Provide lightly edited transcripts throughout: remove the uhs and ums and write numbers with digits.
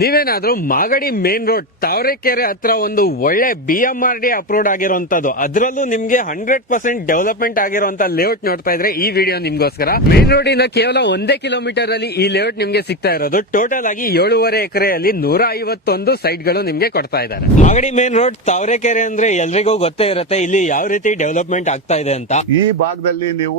ನೀವೇನಾದ್ರೂ Magadi main road Tavarekere ಹತ್ರ ಒಂದು ಒಳ್ಳೆ BMRD ಅಪ್ರೂವ್ಡ್ ಆಗಿರುವಂತದ್ದು, ಅದರಲ್ಲೂ ನಿಮ್ಗೆ 100% ಡೆವಲಪ್ಮೆಂಟ್ ಆಗಿರುವಂತ ಲೇಔಟ್ ನೋಡ್ತಾ ಇದ್ರೆ ಈ ವಿಡಿಯೋ ನಿಮ್ಗೋಸ್ಕರ. ಮೇನ್ ರೋಡ್ ಇಂದ ಕೇವಲ 1 ಕಿಲೋಮೀಟರ್ ಅಲ್ಲಿ ಈ ಲೇಔಟ್ ನಿಮ್ಗೆ ಸಿಗ್ತಾ ಇರೋದು. ಟೋಟಲ್ ಆಗಿ 7.5 ಎಕರೆಯಲ್ಲಿ 151 ಸೈಟ್ ಗಳು ನಿಮ್ಗೆ ಕೊಡ್ತಾ ಇದ್ದಾರೆ. ಮಾಗಡಿ ಮೇನ್ ರೋಡ್ ತಾವರೆಕೆರೆ ಅಂದ್ರೆ ಎಲ್ರಿಗೂ ಗೊತ್ತೇ ಇರುತ್ತೆ ಇಲ್ಲಿ ಯಾವ ರೀತಿ ಡೆವಲಪ್ಮೆಂಟ್ ಆಗ್ತಾ ಇದೆ ಅಂತ. ಈ ಭಾಗದಲ್ಲಿ ನೀವು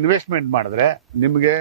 ಇನ್ವೆಸ್ಟ್ಮೆಂಟ್ ಮಾಡಿದ್ರೆ ನಿಮಗೆ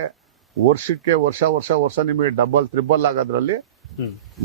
ವರ್ಷಕ್ಕೆ ವರ್ಷ ನಿಮಗೆ ಡಬಲ್ ಟ್ರಿಬಲ್ ಆಗೋದ್ರಲ್ಲಿ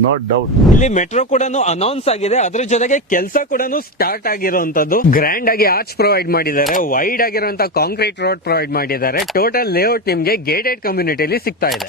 ನೋ ಡೌಟ್. ಇಲ್ಲಿ ಮೆಟ್ರೋ ಕೂಡ ಅನೌನ್ಸ್ ಆಗಿದೆ, ಅದ್ರ ಜೊತೆಗೆ ಕೆಲಸ ಕೂಡ ಸ್ಟಾರ್ಟ್ ಆಗಿರುವಂತದ್ದು. ಗ್ರ್ಯಾಂಡ್ ಆಗಿ ಆರ್ಚ್ ಪ್ರೊವೈಡ್ ಮಾಡಿದ್ದಾರೆ, ವೈಡ್ ಆಗಿರುವಂತ ಕಾಂಕ್ರೀಟ್ ರೋಡ್ ಪ್ರೊವೈಡ್ ಮಾಡಿದ್ದಾರೆ. ಟೋಟಲ್ ಲೇಔಟ್ ನಿಮ್ಗೆ ಗೇಟೆಡ್ ಕಮ್ಯುನಿಟಿಯಲ್ಲಿ ಸಿಗ್ತಾ ಇದೆ.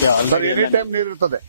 ಎನಿ ಟೈಮ್ ನೀರಿರ್ತದೆ,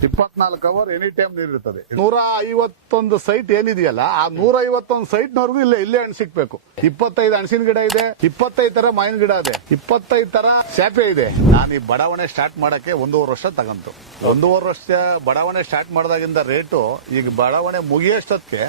24 ಅವರ್ ಎನಿ ಟೈಮ್ ನೀರಿರ್ತದೆ. 151 ಸೈಟ್ ಏನಿದೆಯಲ್ಲ, ಆ 151 ಸೈಟ್ ನವರೆಗೂ ಇಲ್ಲೇ ಹಣ್ಣು ಸಿಕ್ಬೇಕು. 25 ಹಣಸಿನ ಗಿಡ ಇದೆ, 25 ತರ ಮಾವಿನ ಗಿಡ ಇದೆ, 25 ತರ ಸ್ಯಾಪೆ ಇದೆ. ನಾನು ಈ ಬಡಾವಣೆ ಸ್ಟಾರ್ಟ್ ಮಾಡಕ್ಕೆ 1.5 ವರ್ಷ ತಗಂತು. 1.5 ವರ್ಷ ಬಡಾವಣೆ ಸ್ಟಾರ್ಟ್ ಮಾಡಿದಾಗಿಂದ ರೇಟು ಈಗ ಬಡಾವಣೆ ಮುಗಿಯೋಷ್ಟೊತ್ತಿಗೆ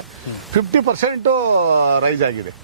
50% ರೈಸ್ ಆಗಿದೆ.